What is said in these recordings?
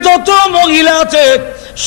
যত মহিলা আছে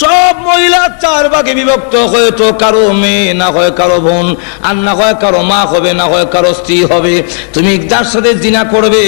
সব মহিলা চার ভাগে বিভক্ত, হয়তো কারো মেয়ে, না হয় কারো বোন, আর না হয় কারো মা হবে, না হয় কারো স্ত্রী হবে। তুমি যার সাথে জিনা করবে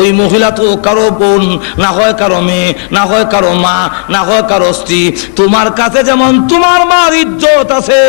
ওই মহিলা তো কারো বোন, না হয় কারো মেয়ে, না হয় কারো মা, না হয় কারো স্ত্রী। তোমার কাছে যেমন তোমার মার ইজ্জত আছে,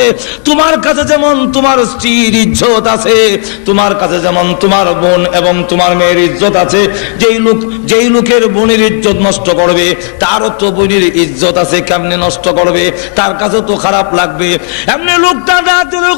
তোমার কাছে যেমন তোমার স্ত্রীর ইজ্জত আছে, তোমার কাছে যেমন তোমার বোন এবং তোমার মেয়ের ইজ্জত আছে। যেই লোকের বোনের ইজ্জত নষ্ট করবে তারও তো বোনের ইজ্জত আছে, কেমনে নষ্ট করবে? তার কাছে তো খারাপ লাগবে। এমনি লোকটা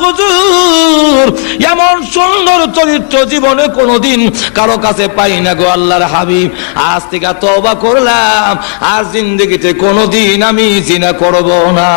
হুজুর এমন সুন্দর চরিত্র জীবনে কোনোদিন কারো কাছে পাই না গো আল্লাহর হাবিব, আজ থেকে তওবা করলাম, আর জিন্দেগিতে কোনোদিন আমি জিনা করব না।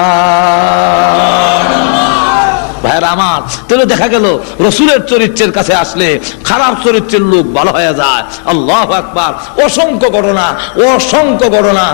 ভাইরা আমার, তাহলে দেখা গেল রসুলের চরিত্রের কাছে আসলে খারাপ চরিত্রের লোক ভালো হয়ে যায়। আল্লাহু আকবার। অসংখ্য ঘটনা, অসংখ্য ঘটনা।